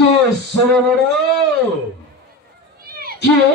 ଟିକେ ଶୁଣ ବଡ଼ କିଏ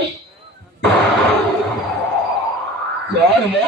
କଣ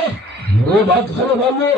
ମୋ ବାଘର ଭାବ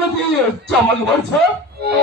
ମତେ କେମିତି ଚମକ ବଢିଛ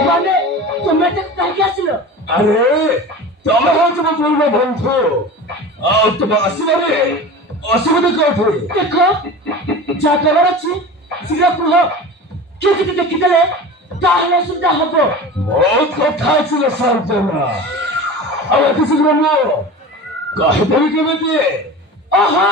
ମାନେ ତୁମେ ଏଠାକୁ କାହିଁକି ଆସିଲ ଆରେ ତମେ ହଉଛ ମୋ ପୁରୁଣା ବନ୍ଧୁ ଆଉ ତୁମ ଆସିବାରେ ଅସୁବିଧା କୋଉଠି ଦେଖ ଯାହା କହିବାର ଅଛି ଶୀଘ୍ର କୁହ କିଏ ଯଦି ଦେଖିଦେଲେ ତାହେଲେ ଅସୁବିଧା ହବ ବହୁତ କଥା ଅଛି ଲୋ ଶାନ୍ତନା ଆଉ ଏତେ ଶୀଘ୍ର ମୁଁ କହିଦେବି କେମିତି ଓହୋ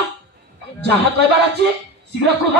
ଯାହା କହିବାର ଅଛି ଶୀଘ୍ର କୁହ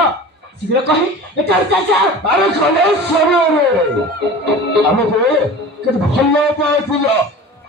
ଶୀଘ୍ର କହି ଏଠାରୁ ଚାଲ ଆରେ କଲେ ସମୟରେ ଆମକୁ କେତେ ଭଲ ପାଉଥିଲ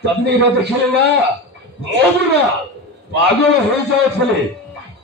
ତମେ ଦେଖିଲେ ନା ମୁଁ ପୁରା ପାଗଳ ହେଇଯାଉଥିଲି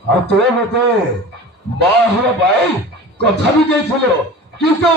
ଆଉ ତୁମେ ମତେ ବାହା ହେବା ପାଇଁ କଥା ବି ଦେଇଥିଲ କିନ୍ତୁ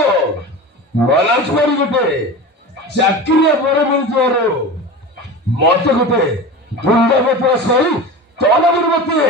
ମନାଜ କରି ଗୋଟେ ଚାକିରିଆ ପରେ ମିଳିଯିବାରୁ ମତେ ଗୋଟେ ବୃନ୍ଦାବତ ସହି ତଳରୁ ମତେ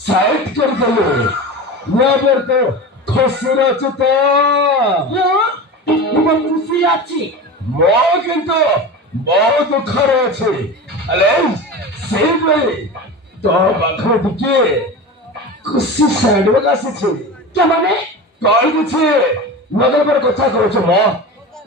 ସାଇଟ୍ କରିଦେଲେ ଏବେ ତ ଖୁସିରେ ଅଛି ତ ମୁଁ ଖୁସି ଅଛି ମୋ କିନ୍ତୁ ବହୁତ ଦୁଃଖରେ ଅଛି ହେଲେ ସେଇପାଇଁ ତୋ ପାଖରେ ଟିକେ ଖୁସି ସାଇଡକୁ ଆସିଛି କେମାନେ କଣ କିଛି ନଗର କଥା କହୁଛ ମୋ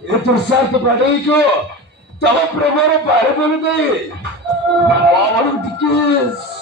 ଏ ତୁଷାର ପାଟେଇକୁ ତମ ପ୍ରେମର ପାଣି ବୋଲି ଦେଇ ମୋ ଟିକେ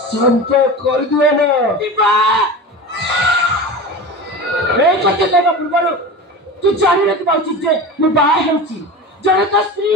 ଶାନ୍ତ କରିଦିଅ ନା এই কথা କହିବା ପୂର୍ବରୁ ତୁ ଜାଣି ରଖିବା ଉଚିତ ଯେ ମୁଁ ବାହା ହେଉଛି ଜଣେ ତ ସ୍ତ୍ରୀ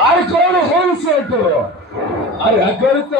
ଆରେ କଣ ହଉଛି ଆରେ ଆଗରେ ତ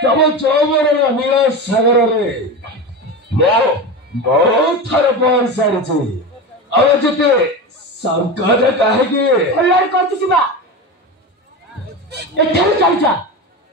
ତମ ଚୌବନର ନୀଳ ସାଗରରେ ମୁଁ ବହୁତ ଥର ପହଞ୍ଚି ସାରିଛି ଆଉ ଯେତେ ସଂକଟ କାହିଁକି ଅଲ୍ଲାଡ କରୁଛୁ ଶିବା ଏଠାରୁ ଚାଲିଯା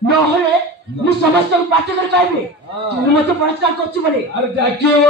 ନହେଲେ ମୁଁ ସମସ୍ତଙ୍କୁ ପାଠ କରି କହିବି ତୁ ମତେ ପରିଷ୍କାର କରୁଛୁ ବୋଲି ଆରେ ଡାକିବ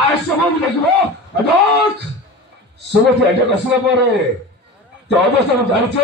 ଆରେ ସମୟ ଦେଖିବ ସୁମତି ଏଟା କସିଲା ପରେ ତୋ ଅବସ୍ଥା ମୁଁ ଜାଣିଛ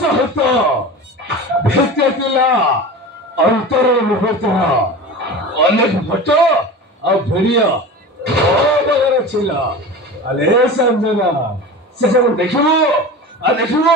ସହିତ ଭିତରେ ଥିଲା ଅନ୍ତରର ମୁହୂର୍ତ୍ତ ଅନେକ ଫଟୋ ଆଉ ଭିଡିଓ ଥିଲା ଆରେ ସଞ୍ଜନା ସେ ସବୁ ଦେଖିବ ଆଉ ଦେଖିବ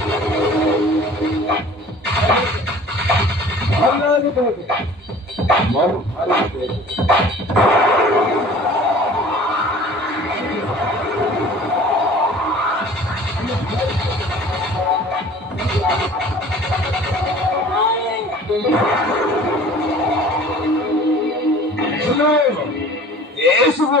ଏସବୁ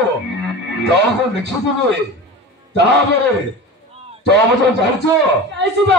ତମକୁ ଦେଖିଥିବି ତାପରେ ତମ ତ ଜାଣିଛ ଶିବା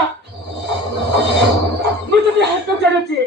ମୁଁ ତତେ ହାତ ଚାଲୁଛି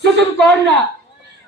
ସେସବୁ କର ନା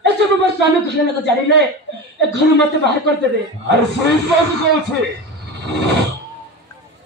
ଏସବୁ ମୋ ସ୍ୱାମୀ ଘର ଲୋକ ଜାଣିଲେ ଏ ଘରୁ ମତେ ବାହାର କରିଦେବେ ଆରେ ସେଇଥିପାଇଁ କହୁଛି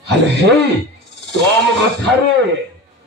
ଆରେ ହେଇ ତମ କଥାରେ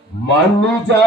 ମାନି ଯା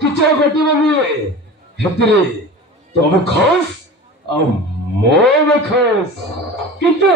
କିଛି ଘଟିବନି ସେଥିରେ ତମେ ଖୁସ ଆଉ ମୁଁ ବି ଖୁସ କିନ୍ତୁ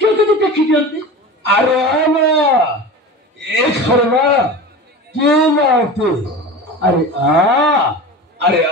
କେউ ଯଦି ଦେଖି ଦିଅନ୍ତି ଆରେ ନା ଏ ଘର ନା କିଏ ନାହାନ୍ତି ଆରେ ନା ଆରେ